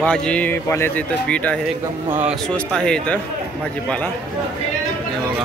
भाजीपाल्याचं इथं बीट आहे, एकदम स्वस्त आहे इथं भाजीपाला. हे बघा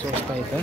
स्वस्त आहे इथं.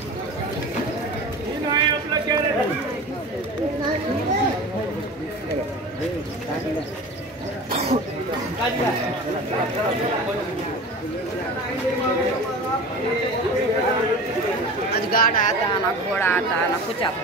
आज गाड़ा आता ना घोड़ा आता ना कुछ आता.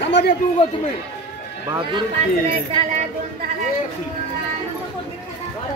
समझे तू को तुम्हें बहादुर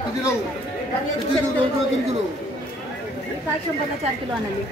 किती लो किती लो 2-3 किलो 4 किलो आणली.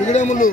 इकडे मुल्लू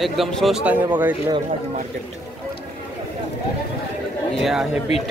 एकदम स्वस्त आहे बघा इथलं भाजी मार्केट. हे आहे बीट.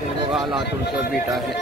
हे बघा लातूरचं बीट आहे.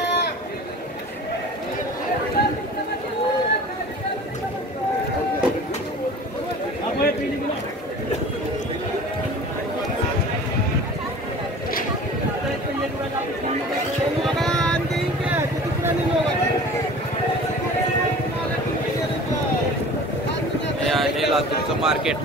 हे लातूरचं मार्केट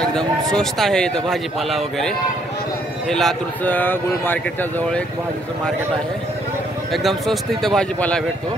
एकदम स्वस्त आहे इथं भाजीपाला वगैरे. हे लातूरचं गुळ मार्केटच्या जवळ एक भाजीचं मार्केट आहे. एकदम स्वस्त इथं भाजीपाला भेटतो,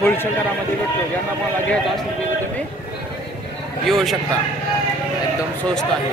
होलसेल दरामध्ये भेटतो. ज्यांना मला घ्यायचं असेल तिथे तुम्ही घेऊ शकता. एकदम स्वस्त आहे,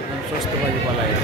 एकदम स्वस्त भाजीपाला आहे.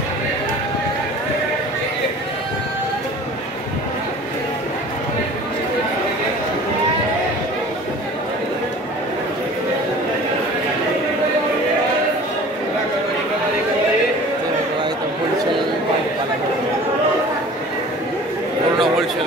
होलसेल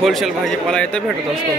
होलसेल भाजीपाला इथं भेटत असतो.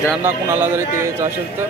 ज्यांना कुणाला जरी ते यायचं असेल तर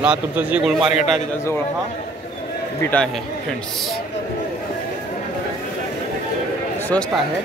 लातूरचं जे गुळ मार्केट आहे त्याच्याजवळ हा बीट आहे फ्रेंड्स. स्वस्त आहे.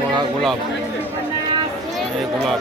बघा गुलाब, हे गुलाब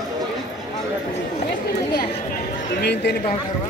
तुम्ही त्याने भाव ठरवा.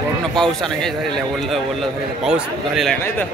पूर्ण पावसानं हे झालेलं आहे, ओल्लं झालेलं. पाऊस झालेला आहे ना इथं,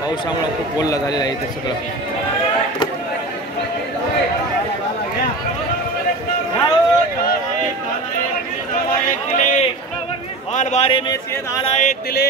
पावसामुळे खूप ओल्लं झालेलं आहे इथं सगळं. और बारे में से झाला 1 दिले.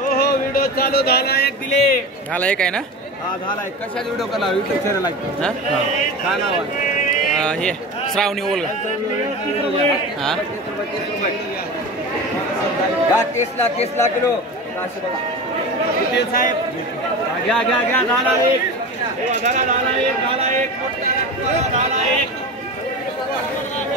ओहो व्हिडिओ चालू झाला 1 दिले. झाला एक आहे ना? हा झाला. कशाचा व्हिडिओ केला? युट्यूब चॅनल आहे. काय नाव आहे? हे श्रावणी ओल. हा 30 किलो किती साहेब? घ्या झाला 1. झाला 1 झाला 1.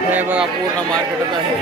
हे बघा पूर्ण मार्केटच आहे.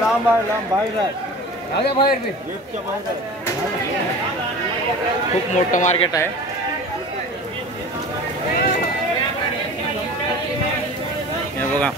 लांब बाहेर आहे. बाहेर खूप मोठं मार्केट आहे. हे बघा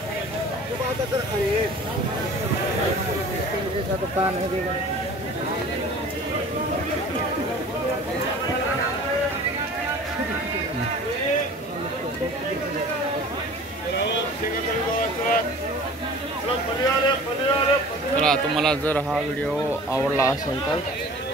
चला, तुम्हाला जर हा व्हिडिओ आवडला असेल तर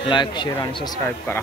लाईक शेअर आणि सबस्क्राईब करा.